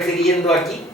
refiriendo aquí?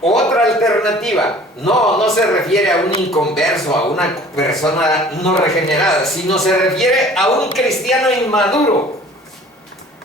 Otra alternativa, no se refiere a un inconverso, a una persona no regenerada, sino se refiere a un cristiano inmaduro,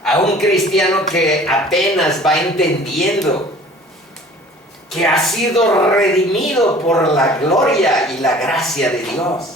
a un cristiano que apenas va entendiendo que ha sido redimido por la gloria y la gracia de Dios,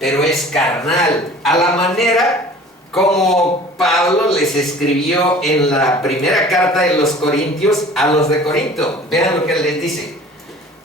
pero es carnal, a la manera como Pablo les escribió en la primera carta de los Corintios a los de Corinto. Vean lo que les dice: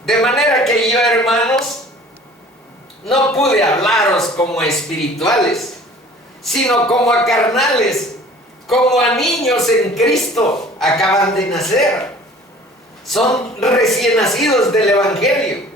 de manera que yo, hermanos, no pude hablaros como a espirituales, sino como a carnales, como a niños en Cristo. Acaban de nacer, son recién nacidos del Evangelio.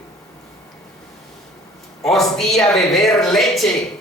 Os di a beber leche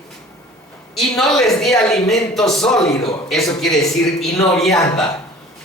y no les di alimento sólido. Eso quiere decir y no vianda.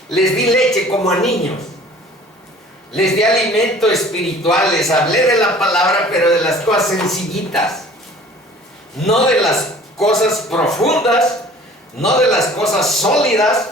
Les di leche como a niños. Les di alimento espiritual. Les hablé de la palabra, pero de las cosas sencillitas, no de las cosas profundas, no de las cosas sólidas,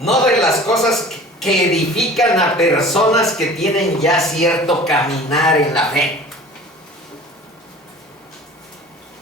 no de las cosas que edifican a personas que tienen ya cierto caminar en la fe.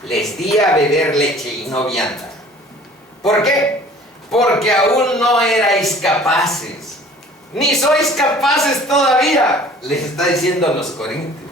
Les di a beber leche y no vianda. ¿Por qué? Porque aún no erais capaces, ni sois capaces todavía, les está diciendo a los corintios.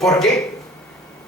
¿Por qué?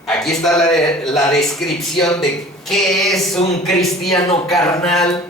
Aquí está la descripción de qué es un cristiano carnal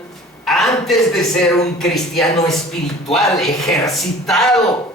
antes de ser un cristiano espiritual, ejercitado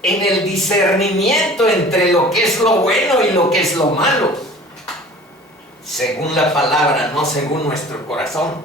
en el discernimiento entre lo que es lo bueno y lo que es lo malo, según la palabra, no según nuestro corazón.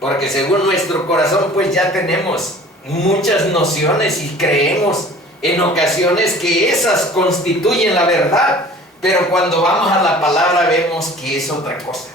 Porque según nuestro corazón, pues ya tenemos muchas nociones y creemos en ocasiones que esas constituyen la verdad, pero cuando vamos a la palabra vemos que es otra cosa.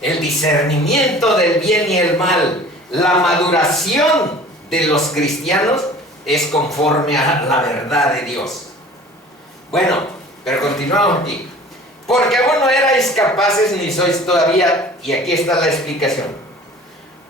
El discernimiento del bien y el mal, la maduración de los cristianos es conforme a la verdad de Dios. Bueno, pero continuamos aquí. Porque aún no erais capaces ni sois todavía, y aquí está la explicación.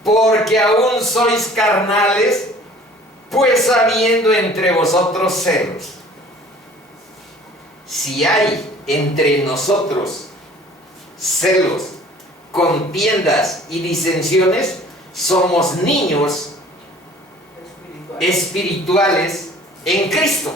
Porque aún sois carnales, pues habiendo entre vosotros celos. Si hay entre nosotros celos, contiendas y disensiones, somos niños espirituales en Cristo,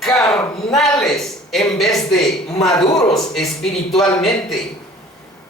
carnales en vez de maduros espiritualmente,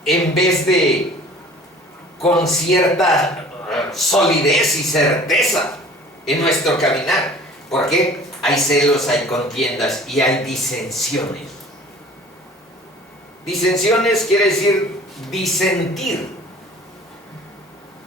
en vez de con cierta solidez y certeza en nuestro caminar. ¿Por qué? Hay celos, hay contiendas y hay disensiones. Disensiones quiere decir disentir.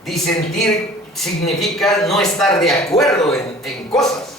Disentir significa no estar de acuerdo en cosas.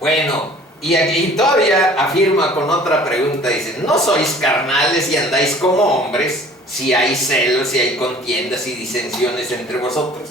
Bueno, y aquí todavía afirma con otra pregunta, dice: ¿no sois carnales y andáis como hombres, si hay celos, si hay contiendas y disensiones entre vosotros?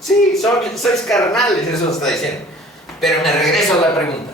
Sí, sois carnales, eso está diciendo. Pero me regreso a la pregunta: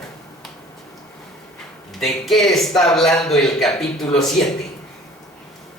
¿de qué está hablando el capítulo 7?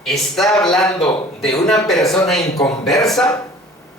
¿Está hablando de una persona inconversa,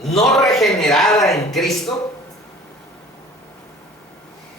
no regenerada en Cristo?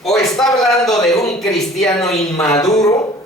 ¿O está hablando de un cristiano inmaduro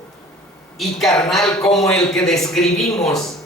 y carnal como el que describimos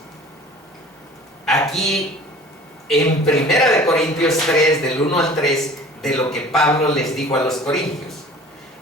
aquí en 1 Corintios 3, del 1 al 3, de lo que Pablo les dijo a los corintios?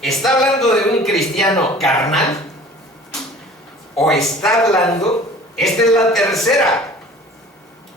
¿Está hablando de un cristiano carnal? ¿O está hablando... Esta es la tercera.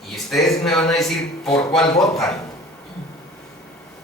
Y ustedes me van a decir por cuál votan.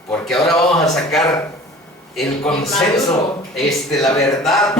Porque ahora vamos a sacar el consenso, la verdad,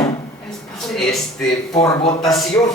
por votación.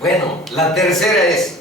Bueno, la tercera es: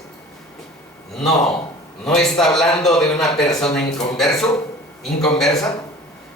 no está hablando de una persona inconversa.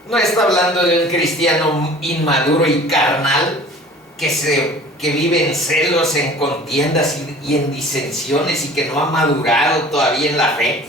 No está hablando de un cristiano inmaduro y carnal que vive en celos, en contiendas y en disensiones y que no ha madurado todavía en la fe,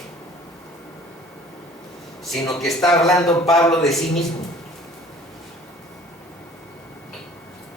sino que está hablando Pablo de sí mismo.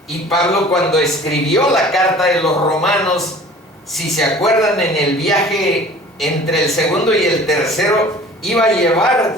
Y Pablo, cuando escribió la carta de los Romanos, si se acuerdan, en el viaje entre el segundo y el tercero, iba a llevar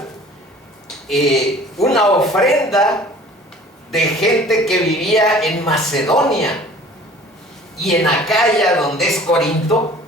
una ofrenda de gente que vivía en Macedonia y en Acaya, donde es Corinto,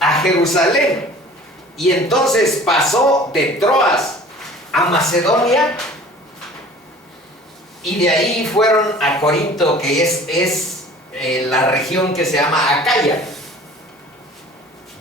a Jerusalén. Y entonces pasó de Troas a Macedonia, y de ahí fueron a Corinto, que es la región que se llama Acaya.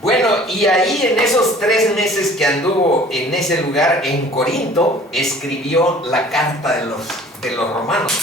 Bueno, y ahí en esos 3 meses que anduvo en ese lugar, en Corinto, escribió la carta de los romanos.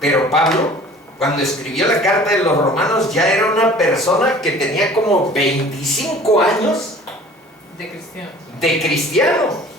Pero Pablo, cuando escribió la carta de los romanos, ya era una persona que tenía como 25 años de cristiano.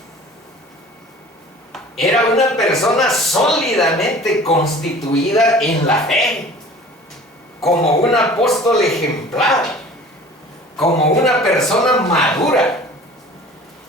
Era una persona sólidamente constituida en la fe, como un apóstol ejemplar, como una persona madura.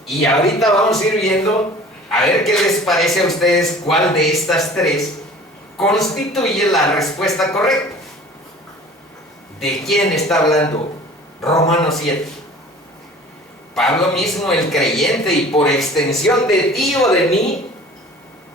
Y ahorita vamos a ir viendo, a ver qué les parece a ustedes, cuál de estas 3 constituye la respuesta correcta. ¿De quién está hablando Romanos 7? Pablo mismo, el creyente, y por extensión de ti o de mí,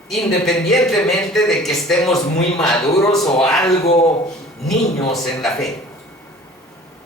independientemente de que estemos muy maduros o algo niños en la fe.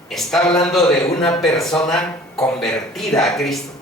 Está hablando de una persona convertida a Cristo.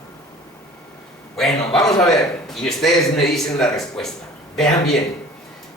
Bueno, vamos a ver, y ustedes me dicen la respuesta. Vean bien.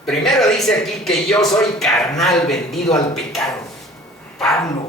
Primero dice aquí que yo soy carnal, vendido al pecado. Pablo,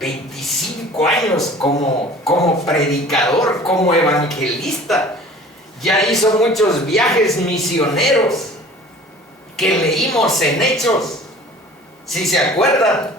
25 años como predicador, como evangelista. Ya hizo muchos viajes misioneros que leímos en Hechos, si se acuerdan.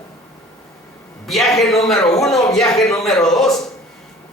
Viaje número 1, viaje número 2.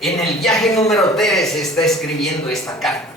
En el viaje número 3 está escribiendo esta carta.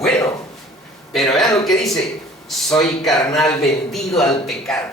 Bueno, pero vean lo que dice: soy carnal, vendido al pecado.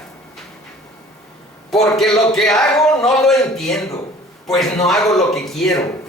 Porque lo que hago no lo entiendo, pues no hago lo que quiero,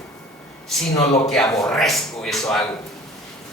sino lo que aborrezco, eso hago.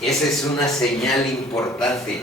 Esa es una señal importante.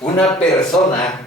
Una persona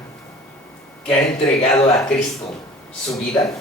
que ha entregado a Cristo su vida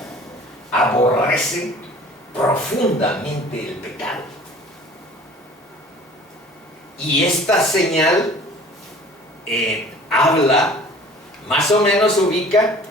aborrece profundamente el pecado. Y esta señal habla, más o menos ubica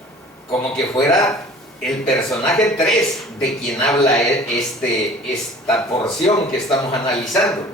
como que fuera el personaje 3 de quien habla esta porción que estamos analizando.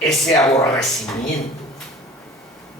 Ese aborrecimiento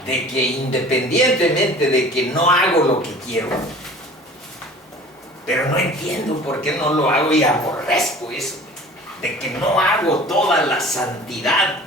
de que independientemente de que no hago lo que quiero, pero no entiendo por qué no lo hago y aborrezco eso, de que no hago toda la santidad,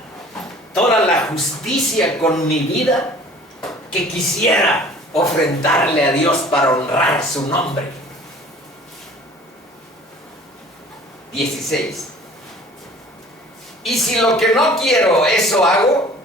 toda la justicia con mi vida que quisiera ofrendarle a Dios para honrar su nombre. 16. Y si lo que no quiero, eso hago,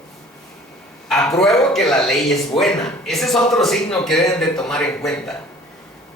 apruebo que la ley es buena. Ese es otro signo que deben de tomar en cuenta.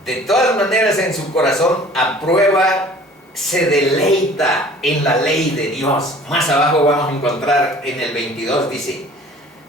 De todas maneras, en su corazón aprueba, se deleita en la ley de Dios. Más abajo vamos a encontrar en el 22, dice: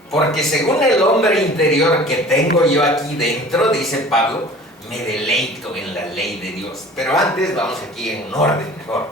porque según el hombre interior que tengo yo aquí dentro, dice Pablo, me deleito en la ley de Dios. Pero antes vamos aquí en un orden mejor.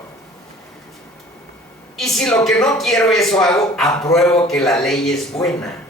Y si lo que no quiero, eso hago, apruebo que la ley es buena.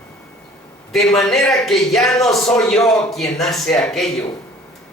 De manera que ya no soy yo quien hace aquello,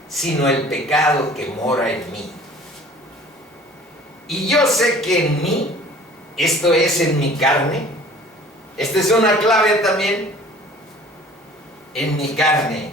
sino el pecado que mora en mí. Y yo sé que en mí, esto es en mi carne, esta es una clave también, en mi carne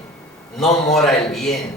no mora el bien,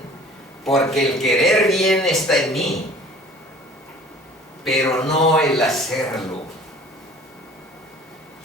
porque el querer bien está en mí, pero no el hacerlo.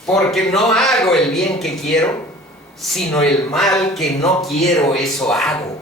Porque no hago el bien que quiero, sino el mal que no quiero, eso hago.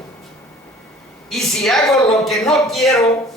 Y si hago lo que no quiero,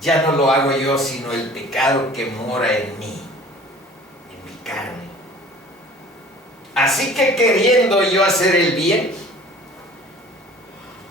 ya no lo hago yo, sino el pecado que mora en mí, en mi carne. Así que queriendo yo hacer el bien,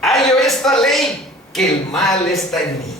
hallo esta ley, que el mal está en mí.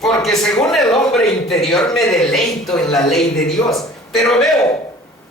Porque según el hombre interior me deleito en la ley de Dios, pero veo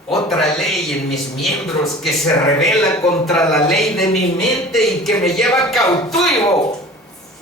otra ley en mis miembros que se rebela contra la ley de mi mente y que me lleva cautivo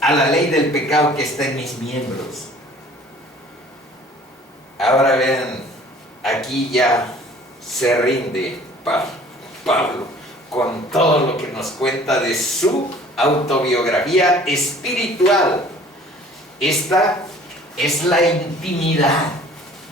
a la ley del pecado que está en mis miembros. Ahora vean, aquí ya se rinde Pablo con todo lo que nos cuenta de su autobiografía espiritual. Esta es la intimidad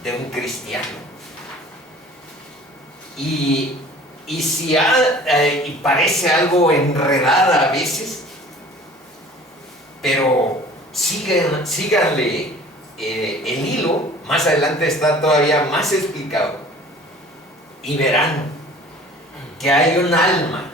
de un cristiano. Y si y parece algo enredada a veces, pero síganle el hilo, más adelante está todavía más explicado, y verán que hay un alma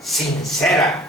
sincera,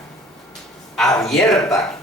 abierta,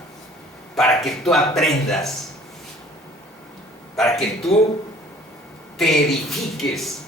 para que tú aprendas, para que tú te edifiques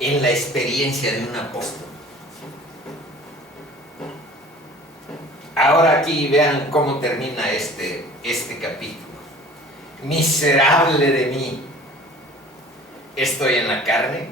en la experiencia de un apóstol. Ahora aquí vean cómo termina este capítulo. Miserable de mí, estoy en la carne,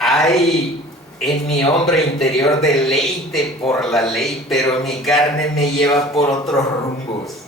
hay en mi hombre interior deleite por la ley, pero mi carne me lleva por otros rumbos.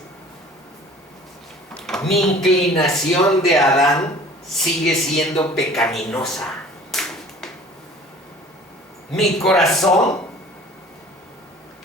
Mi inclinación de Adán sigue siendo pecaminosa. Mi corazón,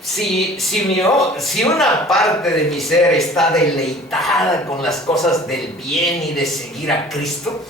si una parte de mi ser está deleitada con las cosas del bien y de seguir a Cristo,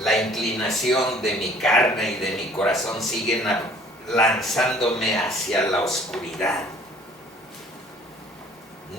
la inclinación de mi carne y de mi corazón siguen lanzándome hacia la oscuridad.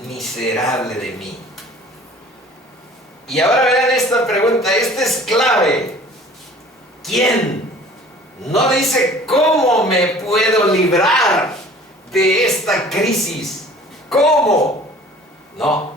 Miserable de mí. Y ahora vean esta pregunta, esta es clave. ¿Quién? No dice cómo me puedo librar de esta crisis. ¿Cómo? No.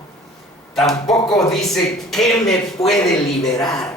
Tampoco dice qué me puede liberar,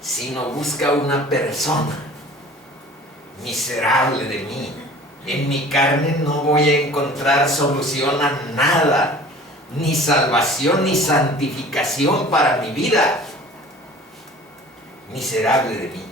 sino busca una persona. Miserable de mí. En mi carne no voy a encontrar solución a nada, ni salvación ni santificación para mi vida. Miserable de mí.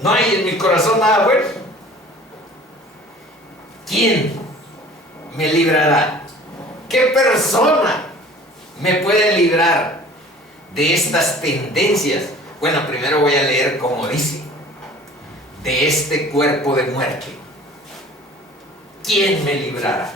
No hay en mi corazón nada bueno. ¿Quién me librará? ¿Qué persona me puede librar de estas tendencias? Bueno, primero voy a leer como dice. De este cuerpo de muerte. ¿Quién me librará?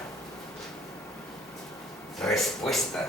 Respuesta.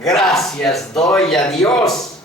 Gracias doy a Dios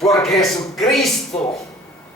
por Jesucristo,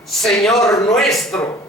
Señor nuestro.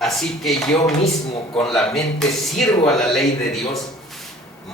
Así que yo mismo con la mente sirvo a la ley de Dios,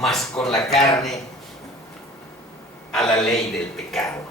mas con la carne a la ley del pecado.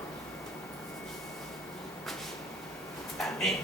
Amén.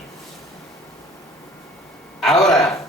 Ahora,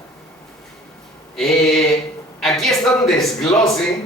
aquí está un desglose.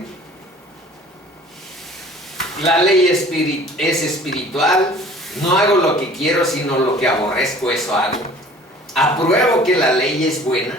La ley es espiritual. No hago lo que quiero, sino lo que aborrezco, eso hago. Apruebo que la ley es buena.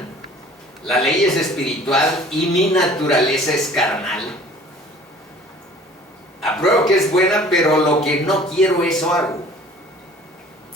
La ley es espiritual y mi naturaleza es carnal. Apruebo que es buena, pero lo que no quiero, eso hago.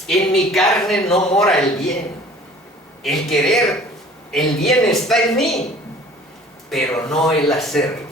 En mi carne no mora el bien. El querer, el bien está en mí, pero no el hacerlo.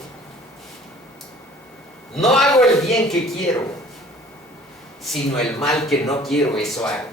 No hago el bien que quiero, sino el mal que no quiero, eso hago.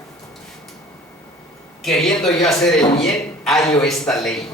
Queriendo yo hacer el bien, hallo esta ley,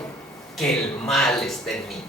que el mal está en mí.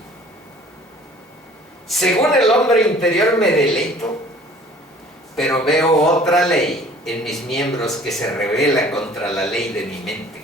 Según el hombre interior me deleito, pero veo otra ley en mis miembros que se rebela contra la ley de mi mente.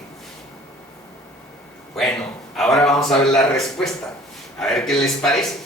Bueno, ahora vamos a ver la respuesta, a ver qué les parece.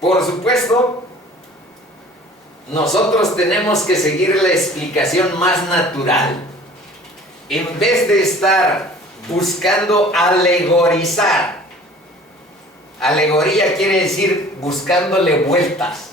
Por supuesto, nosotros tenemos que seguir la explicación más natural. En vez de estar buscando alegorizar. Alegoría quiere decir buscándole vueltas.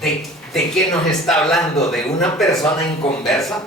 ¿De qué nos está hablando? ¿De una persona inconversa?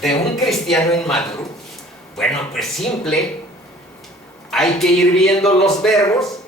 ¿De un cristiano inmaduro? Bueno, pues simple. Hay que ir viendo los verbos.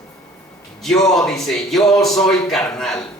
Yo, dice, yo soy carnal.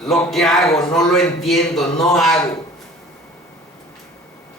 lo que hago, no lo entiendo, no hago,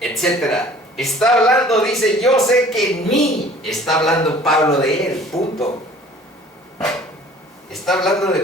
etcétera. Está hablando, dice, yo sé que en mí, está hablando Pablo de él, punto. Está hablando de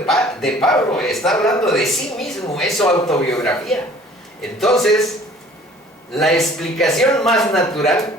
Pablo, está hablando de sí mismo, es su autobiografía. Entonces, la explicación más natural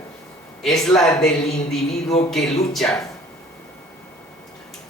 es la del individuo que lucha,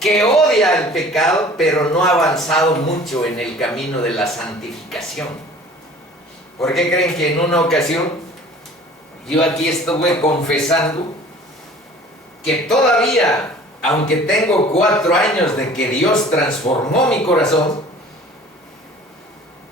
que odia el pecado, pero no ha avanzado mucho en el camino de la santificación. ¿Por qué creen que en una ocasión yo aquí estuve confesando que todavía, aunque tengo 4 años de que Dios transformó mi corazón,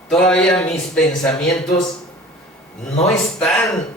todavía mis pensamientos no están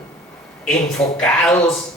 enfocados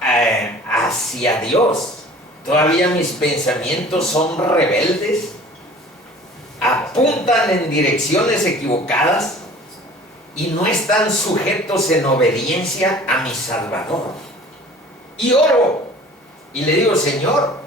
hacia Dios? Todavía mis pensamientos son rebeldes, apuntan en direcciones equivocadas y no están sujetos en obediencia a mi Salvador. Y oro y le digo, Señor,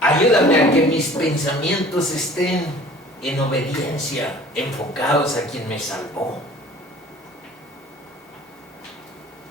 ayúdame a que mis pensamientos estén en obediencia, enfocados a quien me salvó.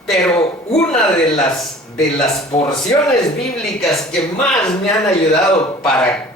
Pero una de las porciones bíblicas que más me han ayudado para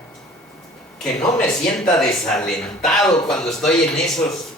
que no me sienta desalentado cuando estoy en esas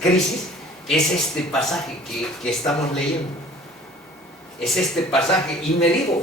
crisis, es este pasaje que estamos leyendo. Es este pasaje. Y me digo,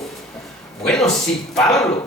bueno, si Pablo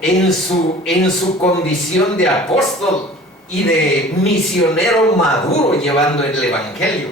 en su condición de apóstol y de misionero maduro llevando el evangelio,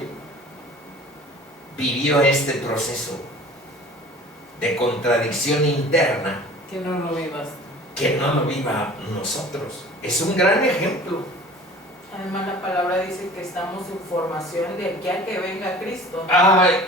vivió este proceso de contradicción interna, que no lo vivas, que no lo viva nosotros. Es un gran ejemplo. Además la palabra dice que estamos en formación de aquí a que venga Cristo.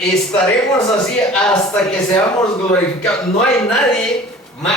Estaremos así hasta que seamos glorificados. No hay nadie,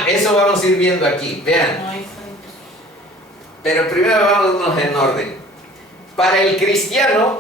eso vamos a ir viendo aquí, vean. No hay. Pero primero vámonos en orden. Para el cristiano,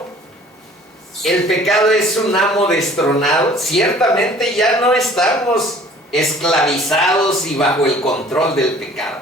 el pecado es un amo destronado. Ciertamente ya no estamos esclavizados y bajo el control del pecado.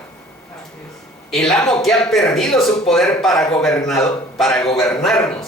El amo que ha perdido su poder para gobernarnos.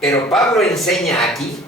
Pero Pablo enseña aquí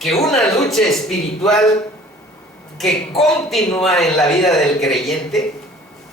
que una lucha espiritual que continúa en la vida del creyente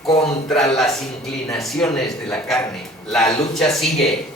contra las inclinaciones de la carne. La lucha sigue.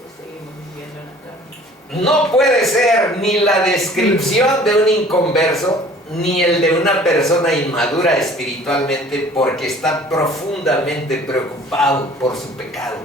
Pues seguimos viviendo en la carne. No puede ser ni la descripción de un inconverso, ni el de una persona inmadura espiritualmente, porque está profundamente preocupado por su pecado.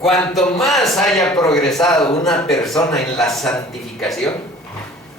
Cuanto más haya progresado una persona en la santificación,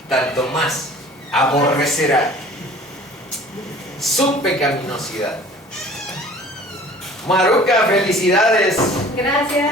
tanto más aborrecerá su pecaminosidad. Maruca, felicidades. Gracias.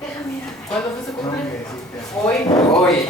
Déjame ir. ¿Cuándo fue su cumpleaños? Hoy. Hoy,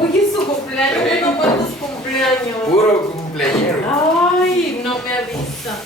Hoy es su cumpleaños. Bueno, ¿cuántos cumpleaños? puro cumpleañero. Ay, no me avisa.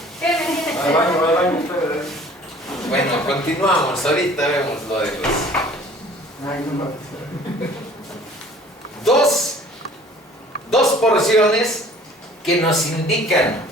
Al baño. Bueno, continuamos. Ahorita vemos lo de los... Dos porciones que nos indican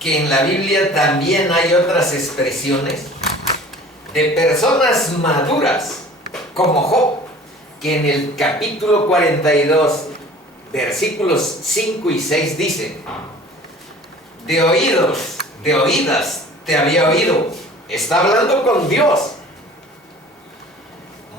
que en la Biblia también hay otras expresiones de personas maduras, como Job, que en el capítulo 42, versículos 5 y 6 dice: de oídas te había oído. Está hablando con Dios.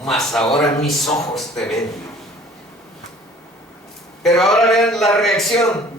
Mas ahora mis ojos te ven. Pero ahora vean la reacción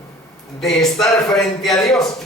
de estar frente a Dios.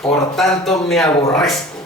Por tanto me aborrezco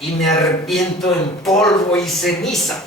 y me arrepiento en polvo y ceniza.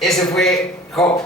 Ese fue Job.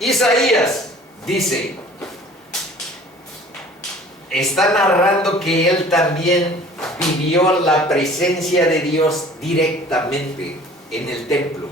Isaías dice, está narrando que él también vivió la presencia de Dios directamente en el templo.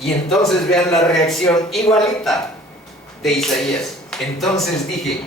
Y entonces vean la reacción igualita de Isaías. Entonces dije,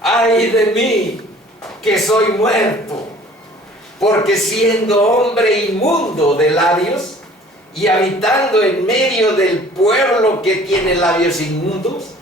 ay de mí, que soy muerto, porque siendo hombre inmundo de labios y habitando en medio del pueblo que tiene labios inmundos,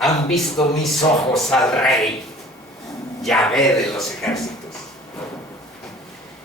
han visto mis ojos al Rey, Yahvé de los ejércitos.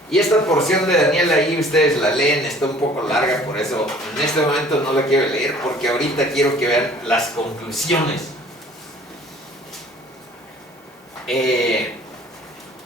Y esta porción de Daniel ahí ustedes la leen, está un poco larga, por eso en este momento no la quiero leer, porque ahorita quiero que vean las conclusiones.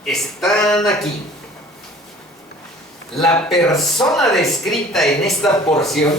Están aquí. La persona descrita en esta porción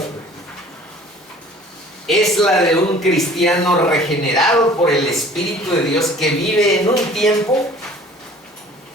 es la de un cristiano regenerado por el Espíritu de Dios que vive en un tiempo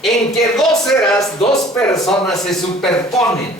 en que dos personas se superponen.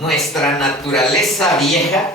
Nuestra naturaleza vieja,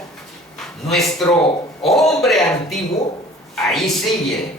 nuestro hombre antiguo, ahí sigue.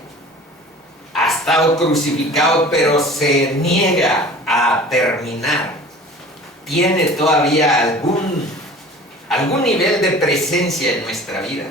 Ha estado crucificado, pero se niega a terminar. Tiene todavía algún nivel de presencia en nuestra vida.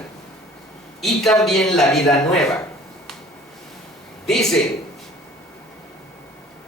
Y también la vida nueva. Dice,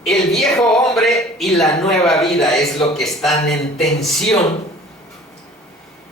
el viejo hombre y la nueva vida es lo que están en tensión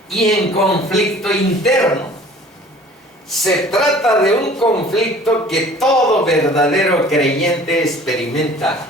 y en conflicto interno. Se trata de un conflicto que todo verdadero creyente experimenta.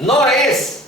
No es,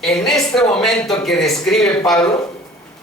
en este momento que describe Pablo,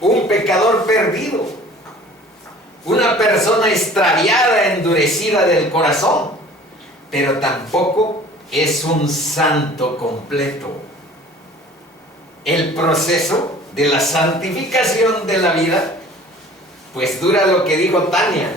un pecador perdido, una persona extraviada, endurecida del corazón, pero tampoco es un santo completo. El proceso de la santificación de la vida pues dura lo que dijo Tania,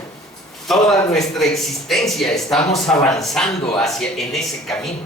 toda nuestra existencia estamos avanzando en ese camino.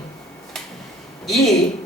Y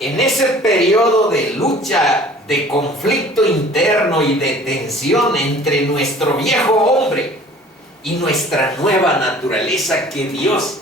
en ese periodo de lucha, de conflicto interno y de tensión entre nuestro viejo hombre y nuestra nueva naturaleza que Dios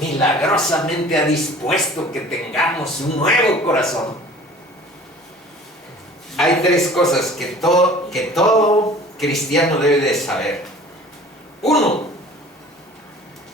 milagrosamente ha dispuesto que tengamos un nuevo corazón, hay tres cosas que todo cristiano debe de saber. Uno,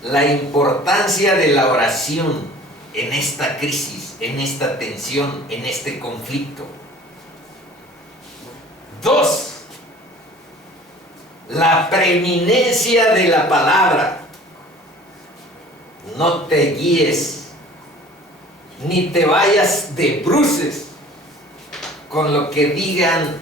la importancia de la oración en esta crisis, en esta tensión, en este conflicto. Dos, la preeminencia de la palabra. No te guíes, ni te vayas de bruces con lo que digan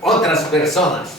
otras personas.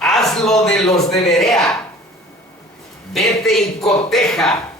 Hazlo de los de Berea. Vete y coteja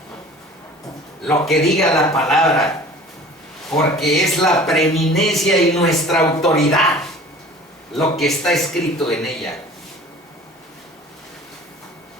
lo que diga la palabra, porque es la preeminencia y nuestra autoridad lo que está escrito en ella.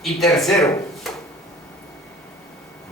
Y tercero,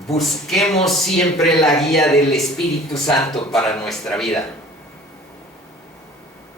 busquemos siempre la guía del Espíritu Santo para nuestra vida.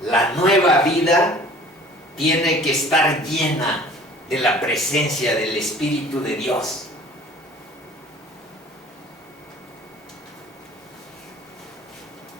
La nueva vida tiene que estar llena de la presencia del Espíritu de Dios.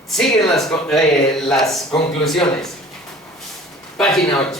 Siguen las conclusiones. Página 8.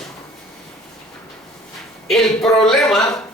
El problema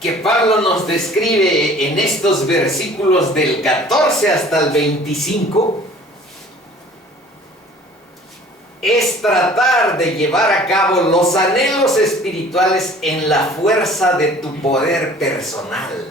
que Pablo nos describe en estos versículos del 14 hasta el 25 es tratar de llevar a cabo los anhelos espirituales en la fuerza de tu poder personal,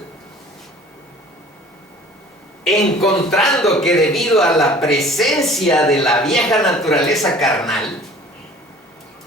encontrando que debido a la presencia de la vieja naturaleza carnal,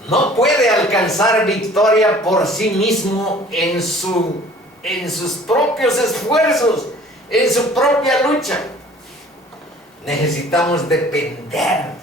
no puede alcanzar victoria por sí mismo en sus propios esfuerzos, en su propia lucha. Necesitamos depender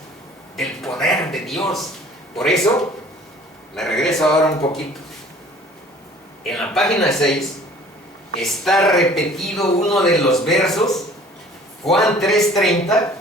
del poder de Dios. Por eso, le regreso ahora un poquito. En la página 6 está repetido uno de los versos, Juan 3:30,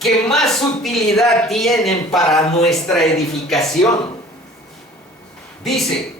que más utilidad tienen para nuestra edificación. Dice,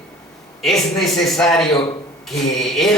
es necesario que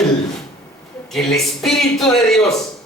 el Espíritu de Dios,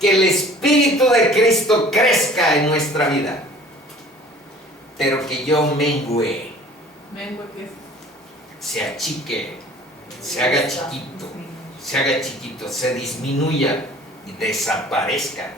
que el Espíritu de Cristo crezca en nuestra vida, pero que yo mengüe, se achique, se haga chiquito, se disminuya y desaparezca.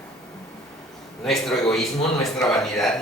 Nuestro egoísmo, nuestra vanidad,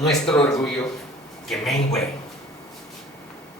nuestro orgullo, que mengüe.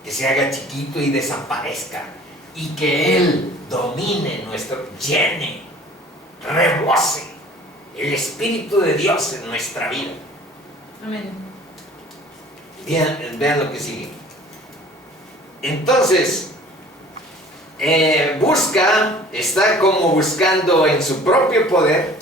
que se haga chiquito y desaparezca, y que Él domine llene, rebose el Espíritu de Dios en nuestra vida. Amén. Vean lo que sigue. Entonces, está como buscando en su propio poder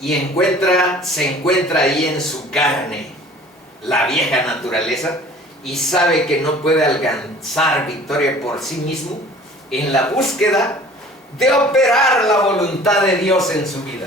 y se encuentra ahí en su carne la vieja naturaleza y sabe que no puede alcanzar victoria por sí mismo en la búsqueda de operar la voluntad de Dios en su vida.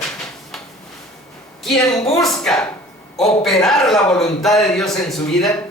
Quien busca operar la voluntad de Dios en su vida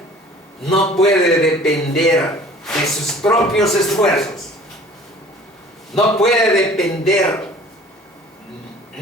no puede depender de sus propios esfuerzos, no puede depender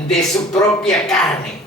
de su propia carne.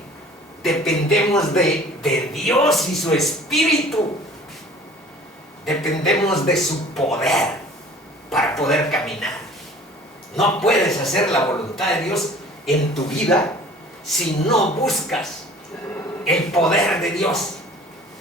Dependemos de Dios y su Espíritu, dependemos de su poder para poder caminar. No puedes hacer la voluntad de Dios en tu vida si no buscas el poder de Dios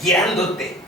guiándote.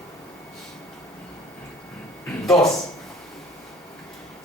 2.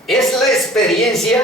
Es la experiencia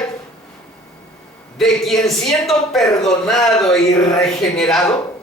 de quien, siendo perdonado y regenerado,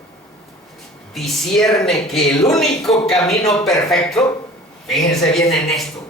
discierne que el único camino perfecto, fíjense bien en esto,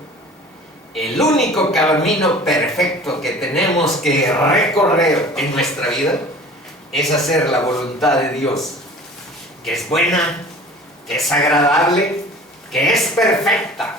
el único camino perfecto que tenemos que recorrer en nuestra vida es hacer la voluntad de Dios, que es buena, que es agradable, que es perfecta.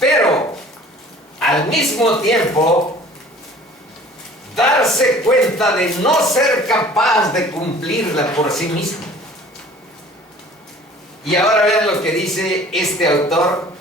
Pero al mismo tiempo darse cuenta de no ser capaz de cumplirla por sí mismo. Y ahora vean lo que dice este autor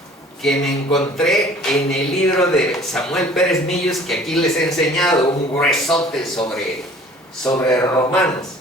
que me encontré en el libro de Samuel Pérez Millos, que aquí les he enseñado un gruesote sobre Romanos.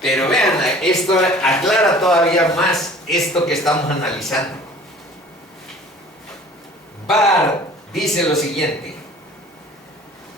Pero vean, esto aclara todavía más esto que estamos analizando. Barth dice lo siguiente: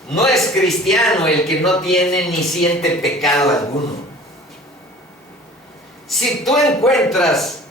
no es cristiano el que no tiene ni siente pecado alguno. Si tú encuentras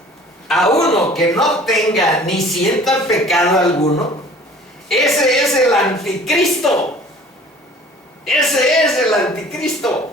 a uno que no tenga ni sienta pecado alguno, ese es el anticristo. Ese es el anticristo.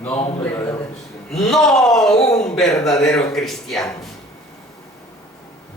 No, un verdadero cristiano. No un verdadero cristiano.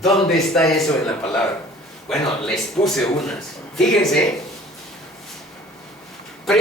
¿Dónde está eso en la palabra? Bueno, les puse unas. Fíjense. 1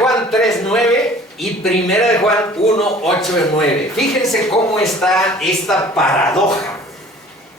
Juan 3:9 y 1 Juan 1:8-9. Fíjense cómo está esta paradoja.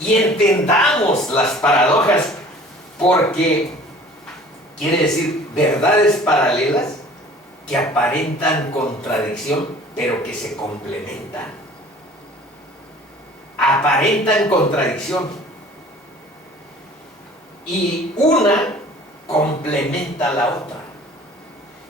Y entendamos las paradojas, porque quiere decir verdades paralelas que aparentan contradicción, pero que se complementan. Aparentan contradicción. Y una complementa a la otra.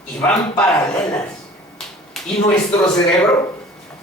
Y van paralelas. Y nuestro cerebro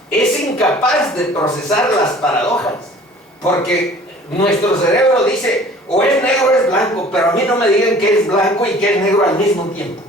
es incapaz de procesar las paradojas. Porque nuestro cerebro dice, o es negro o es blanco, pero a mí no me digan que es blanco y que es negro al mismo tiempo.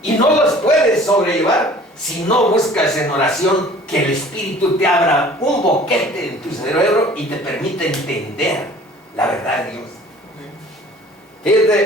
Y no los puedes sobrellevar si no buscas en oración que el Espíritu te abra un boquete en tu cerebro y te permita entender la verdad de Dios.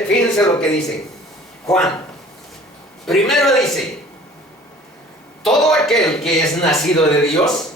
Fíjense lo que dice Juan. Primero dice, todo aquel que es nacido de Dios,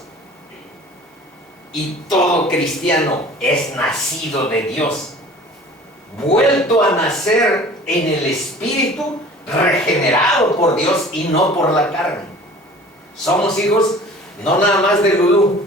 y todo cristiano es nacido de Dios, vuelto a nacer en el Espíritu, regenerado por Dios y no por la carne. Somos hijos no nada más de Lulú.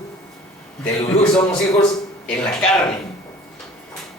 De Lulú somos hijos en la carne,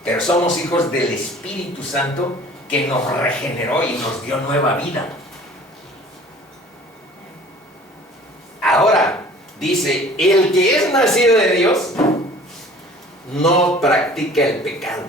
pero somos hijos del Espíritu Santo que nos regeneró y nos dio nueva vida. Ahora dice, el que es nacido de Dios no practica el pecado.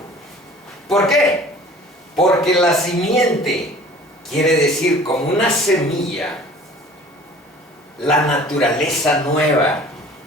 ¿Por qué? Porque la simiente quiere decir como una semilla, la naturaleza nueva,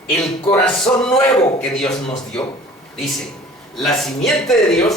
el corazón nuevo que Dios nos dio. Dice, la simiente de Dios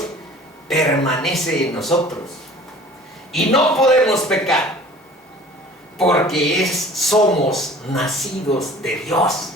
permanece en nosotros y no podemos pecar porque somos nacidos de Dios.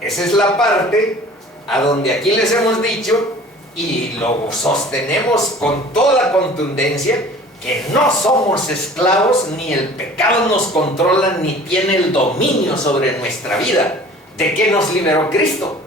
Esa es la parte a donde aquí les hemos dicho y lo sostenemos con toda contundencia, que no somos esclavos, ni el pecado nos controla, ni tiene el dominio sobre nuestra vida. ¿De qué nos liberó Cristo?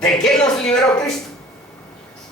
¿De qué nos liberó Cristo?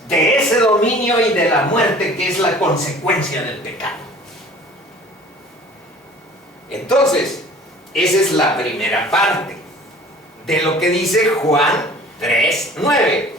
De ese dominio y de la muerte que es la consecuencia del pecado. Entonces, esa es la primera parte de lo que dice Juan 3:9.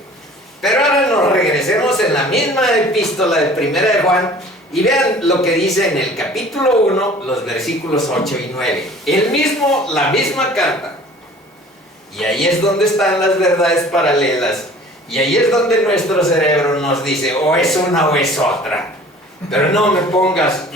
Pero ahora nos regresemos en la misma epístola de Primera de Juan y vean lo que dice en el capítulo 1, los versículos 8 y 9. La misma carta. Y ahí es donde están las verdades paralelas. Y ahí es donde nuestro cerebro nos dice, o es una o es otra. Pero no me pongas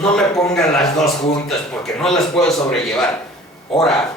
las dos juntas porque no las puedo sobrellevar. Ora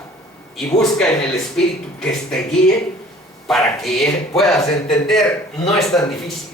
y busca en el Espíritu que te guíe para que puedas entender. No es tan difícil.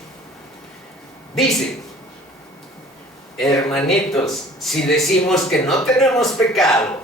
Dice, hermanitos, si decimos que no tenemos pecado,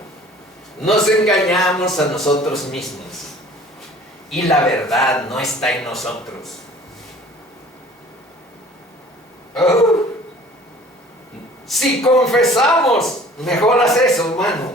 nos engañamos a nosotros mismos y la verdad no está en nosotros. Si confesamos, mejoras eso, hermano,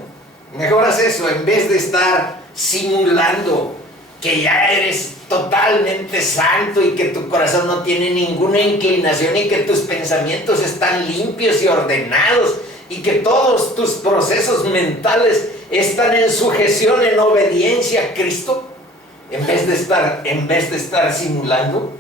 mejoras eso, en vez de estar simulando que ya eres totalmente santo y que tu corazón no tiene ninguna inclinación y que tus pensamientos están limpios y ordenados y que todos tus procesos mentales están en sujeción, en obediencia a Cristo, en vez de estar simulando.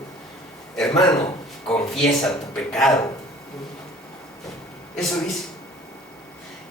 Hermano, confiesa tu pecado. Eso dice.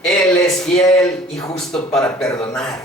Él es fiel y justo para perdonar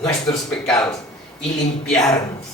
nuestros pecados y limpiarnos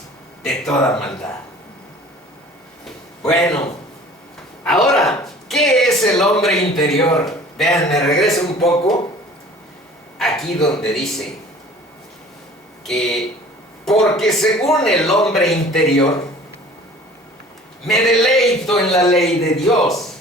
de toda maldad. Bueno, ahora, ¿qué es el hombre interior? Vean, me regreso un poco aquí donde dice que porque según el hombre interior me deleito en la ley de Dios.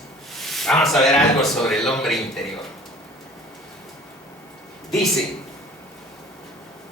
Vamos a ver algo sobre el hombre interior. Dice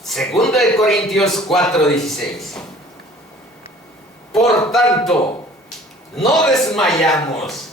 2 de Corintios 4:16. Por tanto, no desmayamos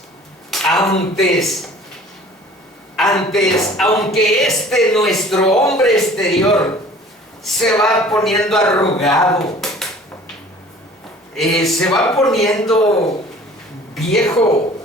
aunque nuestro hombre exterior se va poniendo arrugado, se va poniendo viejo,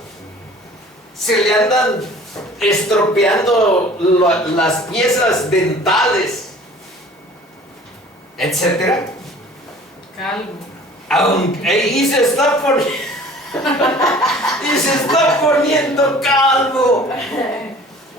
se le andan estropeando las piezas dentales, etcétera. Calvo. Y se está poniendo calvo.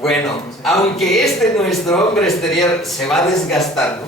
Bueno, aunque nuestro hombre exterior se va desgastando,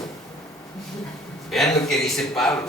vean lo que dice Pablo,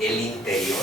el interior,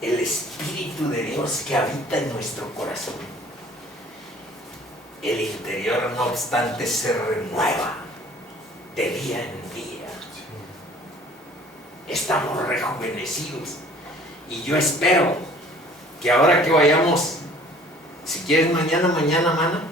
el Espíritu de Dios que habita en nuestro corazón, el interior no obstante se renueva de día en día. Estamos rejuvenecidos y yo espero que ahora que vayamos, si quieres mañana, mana,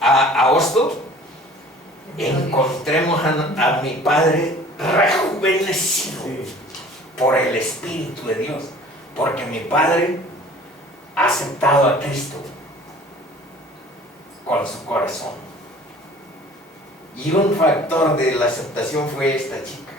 a Hosto, encontremos a mi Padre rejuvenecido por el Espíritu de Dios, porque mi Padre ha aceptado a Cristo con su corazón. Y un factor de la aceptación fue esta chica.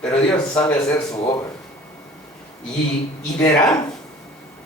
Pero Dios sabe hacer su obra. Y verán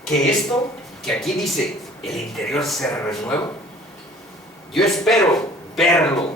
que esto, que aquí dice, el interior se renueva. Yo espero verlo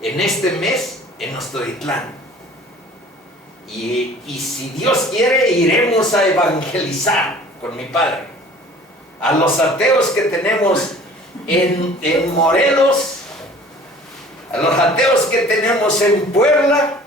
en este mes en Ostoitlán. Y si Dios quiere, iremos a evangelizar con mi Padre a los ateos que tenemos en Morelos, a los ateos que tenemos en Puebla,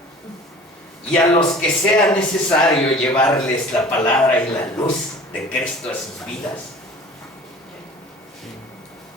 y a los que sea necesario llevarles la palabra y la luz de Cristo a sus vidas.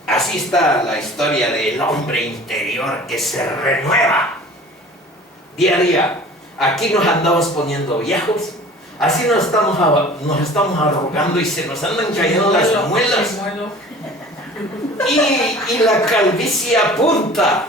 Así está la historia del hombre interior que se renueva día a día. Aquí nos andamos poniendo viejos, así nos estamos arrugando y se nos andan cayendo las muelas. Y la calvicie apunta.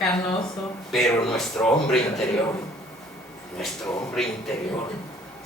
Canoso. Pero nuestro hombre interior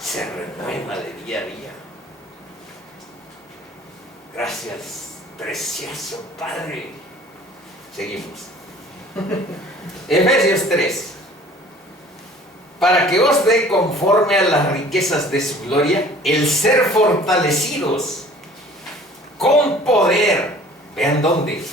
se renueva de día a día. Gracias, precioso Padre. Seguimos. Efesios 3. Para que os dé conforme a las riquezas de su gloria, el ser fortalecidos con poder. ¿Vean dónde?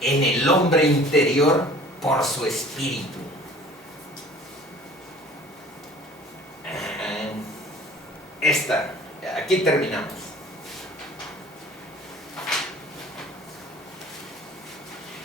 En el hombre interior por su espíritu. Aquí terminamos.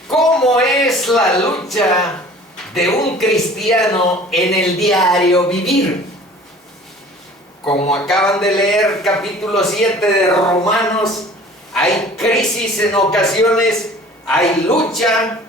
¿Cómo es la lucha de un cristiano en el diario vivir? Como acaban de leer capítulo 7 de Romanos, hay crisis en ocasiones, hay lucha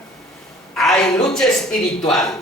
espiritual.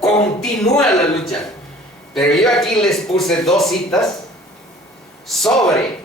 Continúa la lucha. Pero yo aquí les puse 2 citas sobre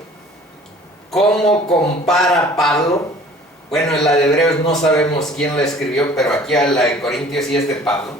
cómo compara Pablo. Bueno, en la de Hebreos no sabemos quién la escribió, pero aquí en la de Corintios sí es de Pablo.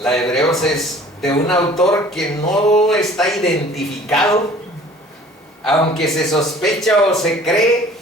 La de Hebreos es de un autor que no está identificado, aunque se sospecha o se cree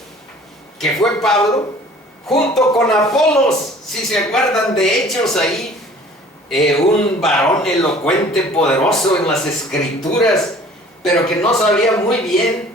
que fue Pablo, junto con Apolos, si se acuerdan de Hechos ahí, un varón elocuente, poderoso en las escrituras, pero que no sabía muy bien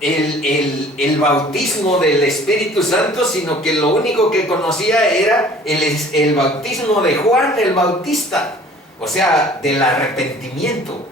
el bautismo del Espíritu Santo, sino que lo único que conocía era el bautismo de Juan el Bautista, o sea, del arrepentimiento.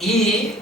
Y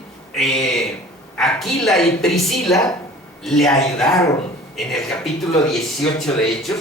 Aquila y Priscila le ayudaron en el capítulo 18 de Hechos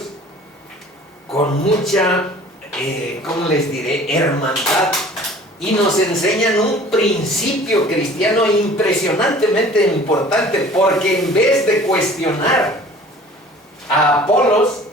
con mucha, ¿cómo les diré?, hermandad. Y nos enseñan un principio cristiano impresionantemente importante, porque en vez de cuestionar a Apolos,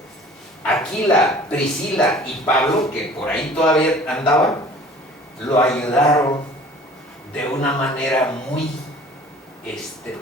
Aquila, Priscila y Pablo, que por ahí todavía andaban, lo ayudaron de una manera muy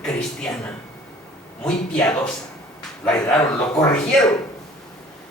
cristiana, muy piadosa. Lo ayudaron, lo corrigieron,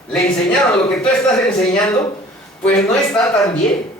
le enseñaron: lo que tú estás enseñando pues no está tan bien.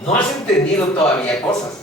No has entendido todavía cosas.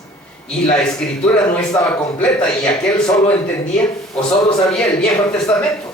Y la escritura no estaba completa, y aquel solo entendía o solo sabía el Viejo Testamento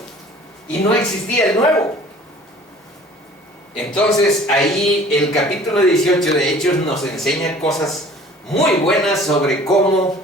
y no existía el Nuevo. Entonces ahí el capítulo 18 de Hechos nos enseña cosas muy buenas sobre cómo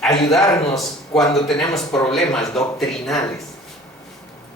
ayudarnos cuando tenemos problemas doctrinales.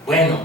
Bueno,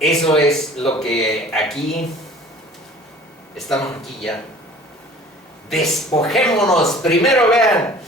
eso es lo que aquí estamos aquí ya. Despojémonos. Primero vean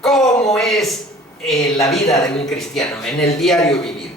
cómo es la vida de un cristiano en el diario vivir.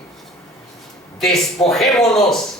Despojémonos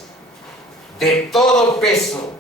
de todo peso.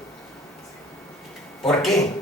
¿Por qué?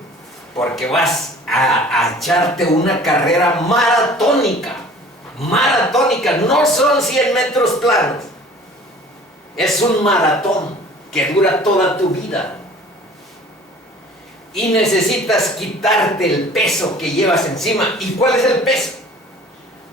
Porque vas a echarte una carrera maratónica. Maratónica, no son 100 metros planos. Es un maratón que dura toda tu vida. Y necesitas quitarte el peso que llevas encima. ¿Y cuál es el peso?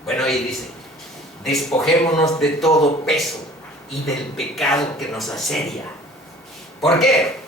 Bueno, ahí dice: despojémonos de todo peso y del pecado que nos asedia. ¿Por qué?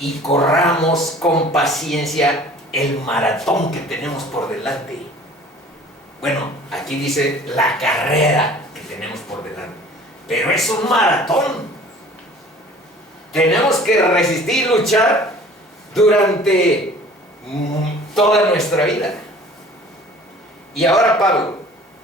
Y corramos con paciencia el maratón que tenemos por delante. Bueno, aquí dice la carrera que tenemos por delante, pero es un maratón. Tenemos que resistir y luchar durante toda nuestra vida. Y ahora Pablo,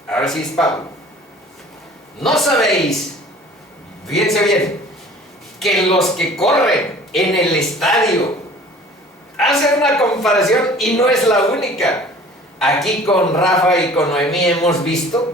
ahora sí es Pablo: ¿no sabéis, fíjense bien, que los que corren en el estadio, hacen una comparación y no es la única? Aquí con Rafa y con Noemí hemos visto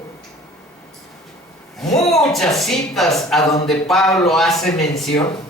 muchas citas a donde Pablo hace mención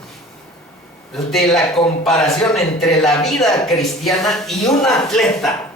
de la comparación entre la vida cristiana y un atleta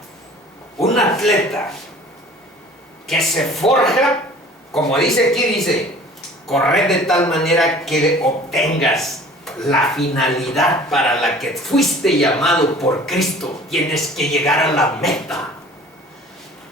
que se forja, como dice aquí, dice: correr de tal manera que obtengas la finalidad para la que fuiste llamado por Cristo. Tienes que llegar a la meta,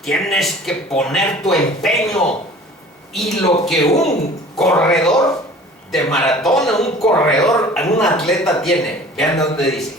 tienes que poner tu empeño, y lo que un corredor de maratón un corredor, un atleta tiene. Vean dónde dice.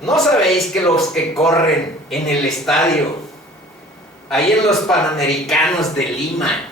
¿No sabéis que los que corren en el estadio, ahí en los Panamericanos de Lima,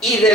y de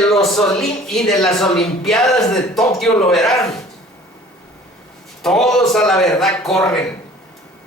las Olimpiadas de Tokio lo verán? Todos a la verdad corren,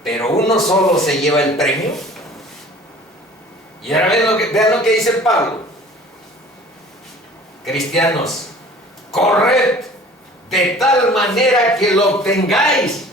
pero uno solo se lleva el premio. Y ahora vean lo que dice Pablo. Cristianos, corred de tal manera que lo obtengáis.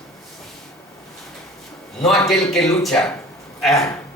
No aquel que lucha,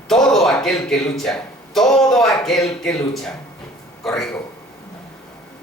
todo aquel que lucha, corrijo.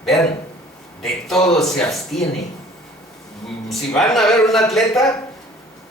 Vean, de todo se abstiene. Si van a ver un atleta,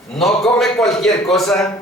no come cualquier cosa,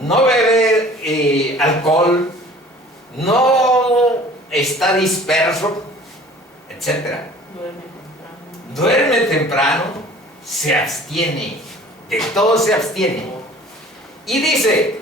no bebe alcohol, no está disperso, etc. Duerme temprano, se abstiene, de todo se abstiene. Y dice,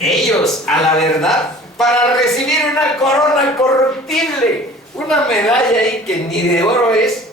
ellos a la verdad, para recibir una corona corruptible, una medalla ahí que ni de oro es,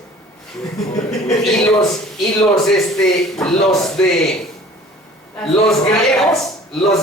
y los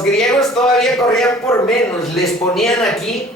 griegos todavía corrían por menos, les ponían aquí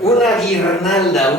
una guirnalda,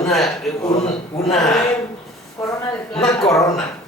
Corona de plata.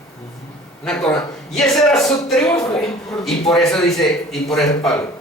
una corona. Y ese era su triunfo. Y por eso dice, y por eso Pablo,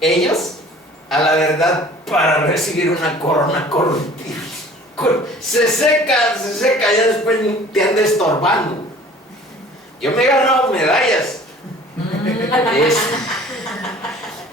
ellos, a la verdad, para recibir una corona corruptible, se seca, ya después te anda estorbando. Yo me he ganado medallas.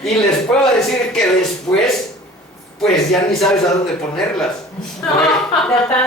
Y les puedo decir que después, pues ya ni sabes a dónde ponerlas.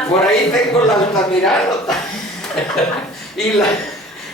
Por ahí tengo la Altamirano.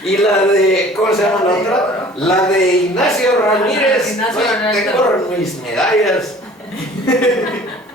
Y la de, ¿cómo se llama la otra? La de Ignacio Ramírez. Tengo mis medallas.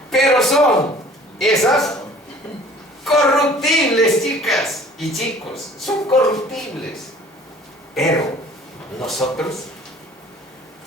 Pero son esas corruptibles, chicas y chicos. Son corruptibles. Pero nosotros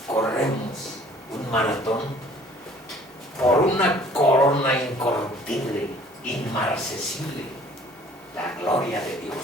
corremos un maratón por una corona incorruptible, inmarcesible, la gloria de Dios.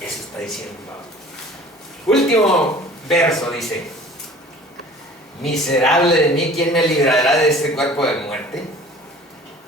Eso está diciendo Pablo. Último verso dice: miserable de mí, ¿quién me librará de este cuerpo de muerte?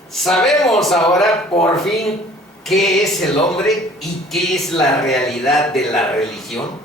Sabemos ahora por fin qué es el hombre y qué es la realidad de la religión.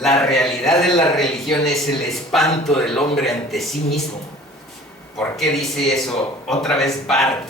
La realidad de la religión es el espanto del hombre ante sí mismo. ¿Por qué dice eso? Otra vez Barth,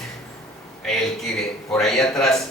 el que por ahí atrás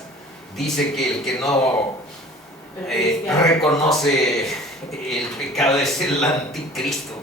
dice que el que no reconoce el pecado es el anticristo.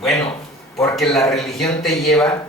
Bueno, porque la religión te lleva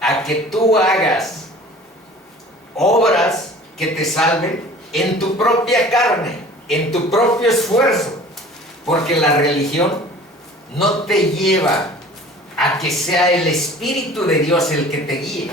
a que tú hagas obras que te salven en tu propia carne, en tu propio esfuerzo, porque la religión no te lleva a que sea el Espíritu de Dios el que te guíe,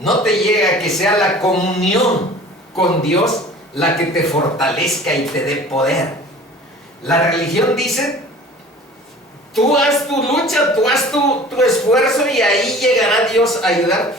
no te llega a que sea la comunión con Dios la que te fortalezca y te dé poder. La religión dice: tú haz tu lucha, tú haz tu esfuerzo y ahí llegará Dios a ayudarte.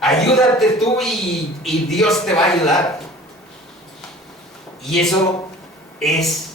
Ayúdate tú y Dios te va a ayudar. Y eso es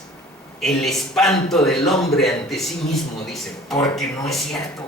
el espanto del hombre ante sí mismo, dice, porque no es cierto.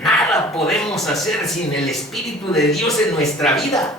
Nada podemos hacer sin el Espíritu de Dios en nuestra vida.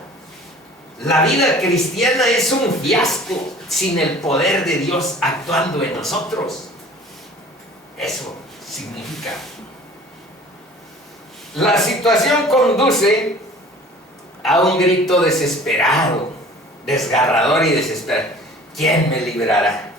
La vida cristiana es un fiasco sin el poder de Dios actuando en nosotros. Eso significa. La situación conduce a un grito desesperado, desgarrador y desesperado. ¿Quién me librará?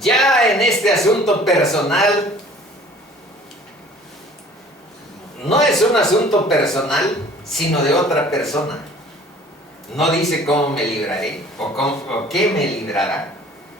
Ya en este asunto personal, no es un asunto personal, sino de otra persona. No dice cómo me libraré o qué me librará,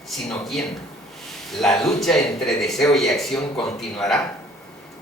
sino quién. La lucha entre deseo y acción continuará,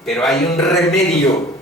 pero hay un remedio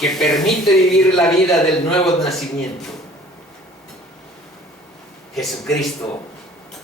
que permite vivir la vida del nuevo nacimiento. Jesucristo,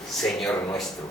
Señor nuestro.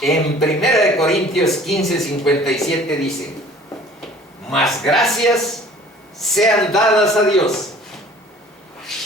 En 1 Corintios 15:57 dice: mas gracias sean dadas a Dios,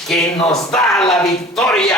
que nos da la victoria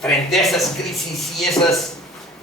frente a esas crisis y esas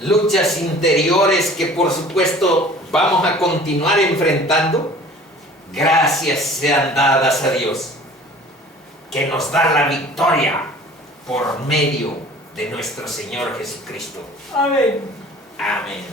luchas interiores que por supuesto vamos a continuar enfrentando. Gracias sean dadas a Dios, que nos da la victoria por medio de nuestro Señor Jesucristo. Amén. Amén.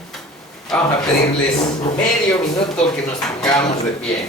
Vamos a pedirles medio minuto que nos pongamos de pie.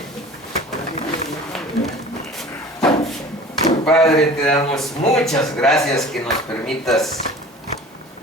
Padre, te damos muchas gracias que nos permitas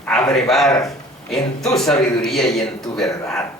abrevar en tu sabiduría y en tu verdad.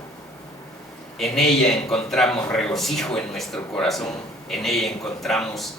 En ella encontramos regocijo en nuestro corazón, en ella encontramos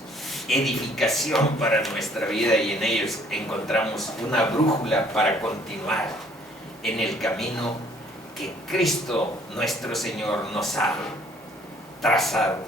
edificación para nuestra vida y en ella encontramos una brújula para continuar en el camino que Cristo nuestro Señor nos ha trazado.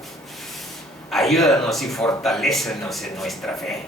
Ayúdanos y fortalécenos en nuestra fe.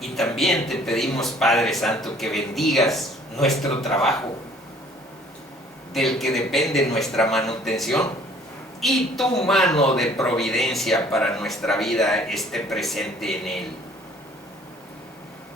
Y también te pedimos, Padre Santo, que bendigas nuestro trabajo, del que depende nuestra manutención, y tu mano de providencia para nuestra vida esté presente en él.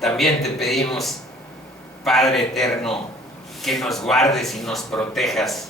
También te pedimos, Padre eterno, que nos guardes y nos protejas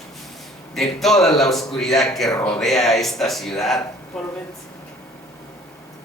de toda la oscuridad que rodea esta ciudad,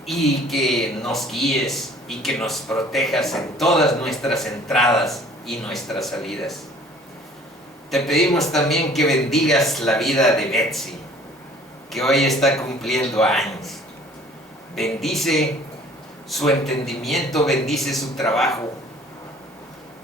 y que nos guíes y que nos protejas en todas nuestras entradas y nuestras salidas. Te pedimos también que bendigas la vida de Betsy, que hoy está cumpliendo años. Bendice su entendimiento, bendice su trabajo,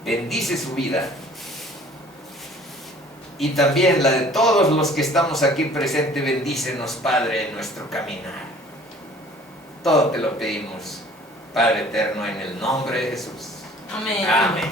bendice su vida. Y también la de todos los que estamos aquí presentes, bendícenos, Padre, en nuestro caminar. Todo te lo pedimos, Padre eterno, en el nombre de Jesús. Amén. Amén.